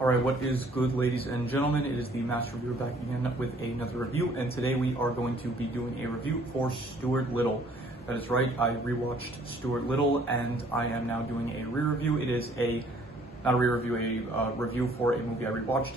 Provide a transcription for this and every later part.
Alright, what is good, ladies and gentlemen? It is the Master Reviewer back again with another review, and today we are going to be doing a review for Stuart Little. That is right, I rewatched Stuart Little, and I am now doing a re-review. It is not a re-review, a review for a movie I rewatched.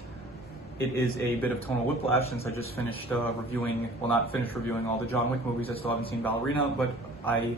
It is a bit of tonal whiplash since I just finished reviewing, well, not finished reviewing all the John Wick movies. I still haven't seen Ballerina, but I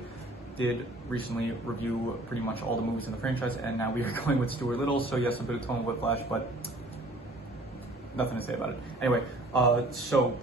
did recently review pretty much all the movies in the franchise, and now we are going with Stuart Little. So yes, a bit of tonal whiplash, but nothing to say about it. Anyway, so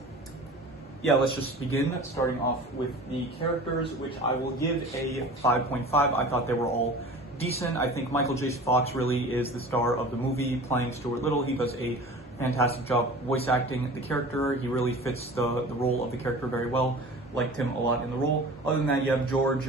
yeah, let's just begin, starting off with the characters, which I will give a 5.5. I thought they were all decent. I think Michael J. Fox really is the star of the movie, playing Stuart Little. He does a fantastic job voice acting the character. He really fits the role of the character very well. Liked him a lot in the role. Other than that, you have George,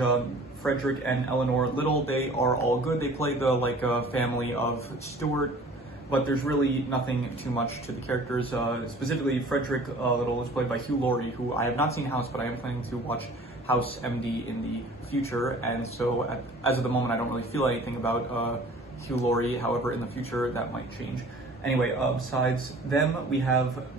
Frederick, and Eleanor Little. They are all good. They play the family of Stuart, but there's really nothing too much to the characters. Specifically, Frederick Little is played by Hugh Laurie, who I have not seen House, but I am planning to watch House MD in the future. And so, as of the moment, I don't really feel anything about Hugh Laurie. However, in the future, that might change. Anyway, besides them, we have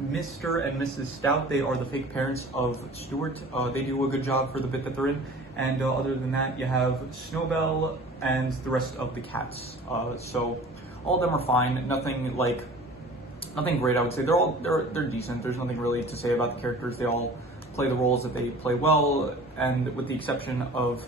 Mr. and Mrs. Stout. They are the fake parents of Stuart. They do a good job for the bit that they're in. And other than that, you have Snowbell and the rest of the cats. So all of them are fine. Nothing great, I would say. They're decent. There's nothing really to say about the characters. They all play the roles that they play well, and with the exception of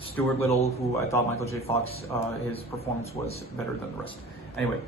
Stuart Little, who I thought Michael J. Fox, his performance was better than the rest. Anyway,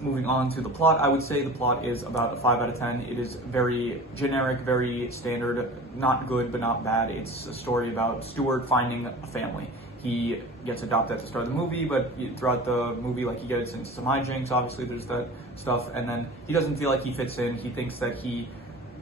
moving on to the plot, I would say the plot is about a 5 out of 10. It is very generic, very standard, not good but not bad. It's a story about Stuart finding a family. He gets adopted at the start of the movie, but throughout the movie, he gets into some hijinks. Obviously, there's that stuff, and then he doesn't feel like he fits in. He thinks that he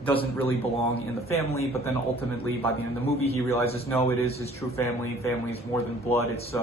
doesn't really belong in the family, but then ultimately, by the end of the movie, he realizes, no, it is his true family. Family is more than blood. It's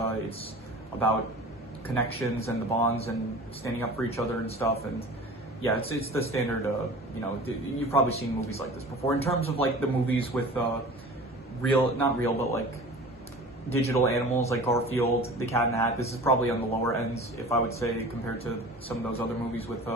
about connections and the bonds and standing up for each other and stuff. And yeah, it's the standard, you've probably seen movies like this before. In terms of the movies with not real, but digital animals like Garfield, The Cat in the Hat, this is probably on the lower ends, if I would say, compared to some of those other movies with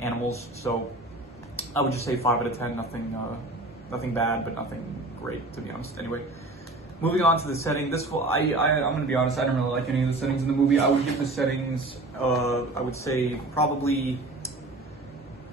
animals. So I would just say 5 out of 10, nothing bad, but nothing great, to be honest. Anyway, moving on to the setting, I'm going to be honest, I don't really like any of the settings in the movie. I would give the settings, I would say probably,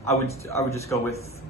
I would just go with,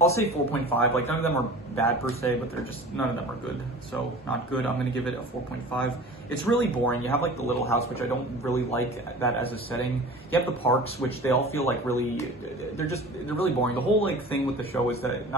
I'll say 4.5. None of them are bad per se, but none of them are good. So not good. I'm going to give it a 4.5. It's really boring. You have the little house, which I don't really like that as a setting. You have the parks, which they all feel really, they're really boring. The whole thing with the show is that,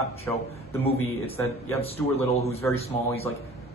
the movie, it's that you have Stuart Little, who's very small. He's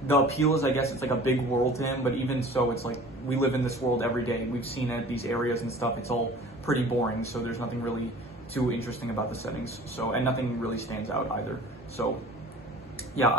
the appeal is, I guess, it's a big world to him, but even so, it's we live in this world every day. We've seen it, these areas and stuff. It's all pretty boring, so there's nothing really too interesting about the settings. So, and nothing really stands out either. So, yeah,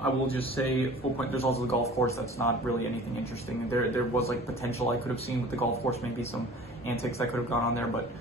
I will just say full point. There's also the golf course. That's not really anything interesting. There was potential I could have seen with the golf course, maybe some antics that could have gone on there, but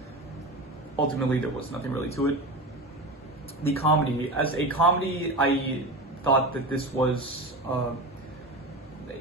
ultimately there was nothing really to it. The comedy, as a comedy, I thought that this was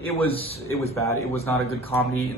it was bad. It was not a good comedy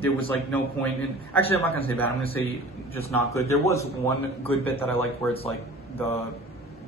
there was no point in, actually I'm not gonna say bad, I'm gonna say just not good. There was one good bit that I liked where it's the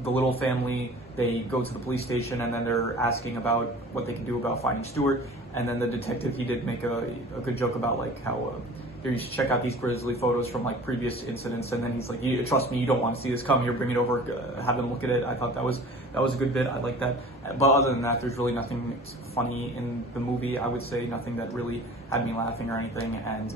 little family, they go to the police station and then they're asking about what they can do about finding Stuart, and then the detective, he did make a good joke about how you should check out these grisly photos from previous incidents, and then he's trust me, you don't want to see this come here, bring it over, have them look at it. I thought that was a good bit. I like that. But other than that, there's really nothing funny in the movie. I would say nothing that really had me laughing or anything, and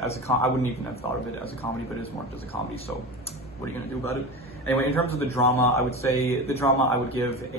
I wouldn't even have thought of it as a comedy, but it is marked as a comedy, so what are you going to do about it? Anyway, in terms of the drama, I would say the drama I would give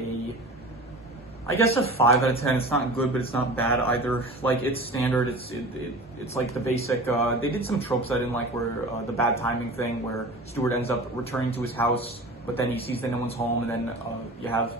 I guess a 5 out of 10. It's not good, but it's not bad either. It's standard. It's the basic. They did some tropes I didn't like, where the bad timing thing, where Stuart ends up returning to his house, but then he sees that no one's home, and then you have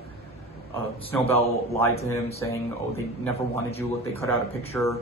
Snowbell lie to him, saying, "Oh, they never wanted you. Look, they cut out a picture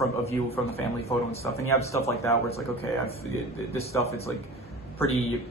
of you from the family photo and stuff." And you have stuff like that, where it's okay, this stuff. It's pretty.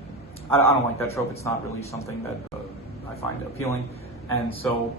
I don't like that trope. It's not really something that I find appealing, and so.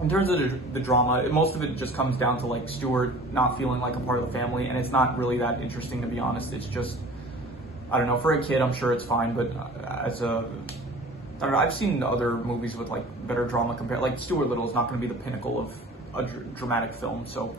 In terms of the drama, most of it just comes down to Stuart not feeling like a part of the family, and it's not really that interesting, to be honest. It's just I don't know, for a kid, I'm sure it's fine, but as a, I don't know, I've seen other movies with like better drama compared, like Stuart Little is not going to be the pinnacle of a dramatic film, so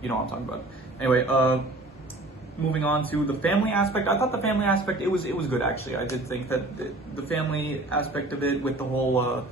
you know what I'm talking about. Anyway, moving on to the family aspect, I thought the family aspect, it was good actually. I did think that the family aspect of it with the whole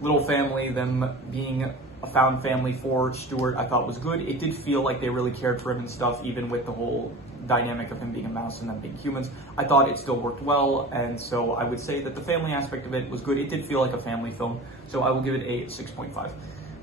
little family, them being a found family for Stuart, I thought was good. It did feel like they really cared for him and stuff, even with the whole dynamic of him being a mouse and them being humans. I thought it still worked well, and so I would say that the family aspect of it was good. It did feel like a family film, so I will give it a 6.5.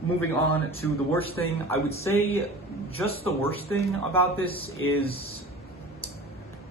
Moving on to the worst thing, I would say just the worst thing about this is,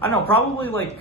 I don't know, probably like,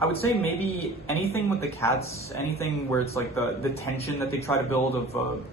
I would say maybe anything with the cats, anything where it's like the tension that they try to build of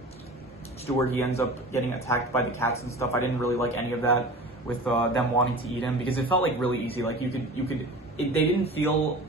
Stuart, he ends up getting attacked by the cats and stuff. I didn't really like any of that with them wanting to eat him, because it felt like really easy. Like they didn't feel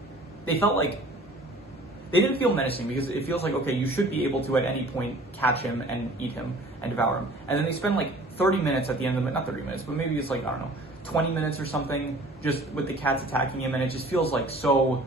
menacing, because it feels like, okay, you should be able to at any point catch him and eat him and devour him. And then they spend like 30 minutes at the end of it, not 30 minutes, but maybe it's like, I don't know, 20 minutes or something, just with the cats attacking him, and it just feels like so,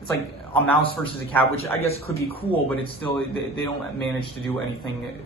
it's like a mouse versus a cat, which I guess could be cool, but it's still, they don't manage to do anything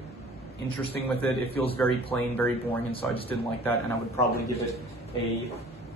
interesting with it. It feels very plain, very boring, and so I just didn't like that, and I would probably give it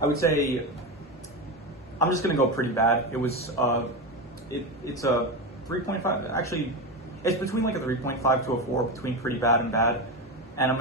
I would say, I'm just gonna go pretty bad. It was, it's a 3.5, actually, it's between like a 3.5 to a 4, between pretty bad and bad, and I'm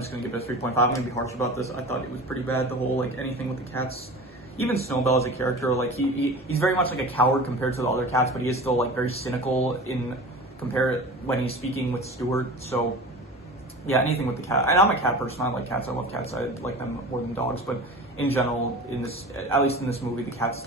just gonna give it a 3.5. I'm gonna be harsh about this. I thought it was pretty bad, the whole, like, anything with the cats. Even Snowbell as a character, like, he's very much like a coward compared to the other cats, but he is still, like, very cynical when he's speaking with Stuart. So yeah, anything with the cat, and I'm a cat person. I like cats. I love cats. I like them more than dogs. But in general, at least in this movie, the cats,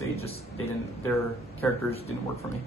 their characters didn't work for me.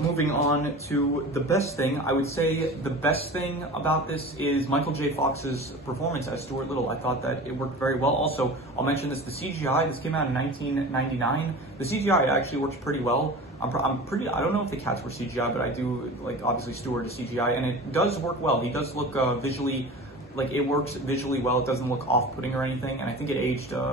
Moving on to the best thing, I would say the best thing about this is Michael J. Fox's performance as Stuart Little. I thought that it worked very well. Also, I'll mention this, the CGI, this came out in 1999. The CGI actually works pretty well. I don't know if the cats were CGI, but I do, like, obviously Stuart is CGI, and it does work well. He does look visually, like, it works visually well. It doesn't look off-putting or anything, and I think it aged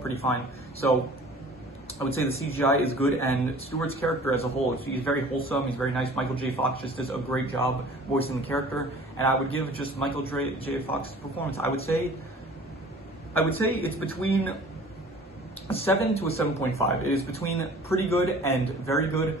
pretty fine. So I would say the CGI is good, and Stuart's character as a whole, he's very wholesome, he's very nice. Michael J. Fox just does a great job voicing the character, and I would give just Michael J. Fox's performance, I would say it's between a 7 to a 7.5. It is between pretty good and very good,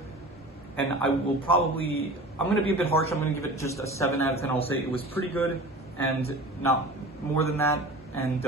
and I'm going to be a bit harsh. I'm going to give it just a 7 out of 10. I'll say it was pretty good and not more than that, and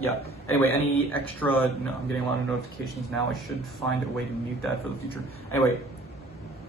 yeah. Anyway, any extra, no, I'm getting a lot of notifications now. I should find a way to mute that for the future. Anyway,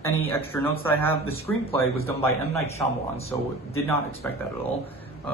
any extra notes that I have, the screenplay was done by M. Night Shyamalan, so did not expect that at all.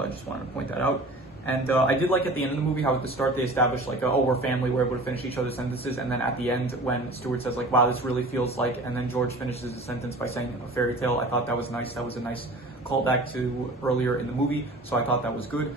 Just wanted to point that out. And I did like at the end of the movie how at the start they established like, oh, we're family, we're able to finish each other's sentences, and then at the end when Stuart says like, wow, this really feels like, and then George finishes the sentence by saying a fairy tale. I thought that was nice. That was a nice callback to earlier in the movie, so I thought that was good.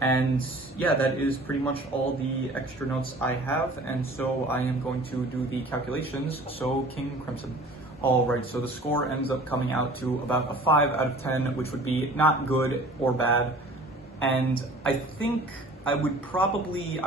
And yeah, that is pretty much all the extra notes I have, and so I am going to do the calculations. So King Crimson. All right, so the score ends up coming out to about a 5 out of 10, which would be not good or bad. And I think I would probably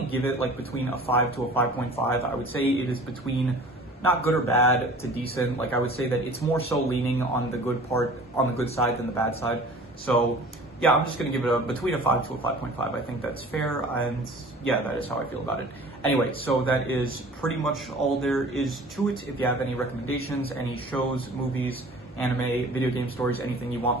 give it like between a 5 to a 5.5. I would say it is between not good or bad to decent. Like I would say that it's more so leaning on the good side than the bad side. So yeah, I'm just gonna give it between a 5 to a 5.5. I think that's fair, and yeah, that is how I feel about it. Anyway, so that is pretty much all there is to it. If you have any recommendations, any shows, movies, anime, video game stories, anything you want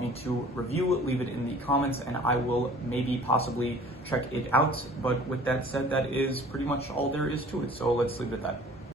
me to review, leave it in the comments and I will maybe possibly check it out. But with that said, that is pretty much all there is to it. So let's leave it at that.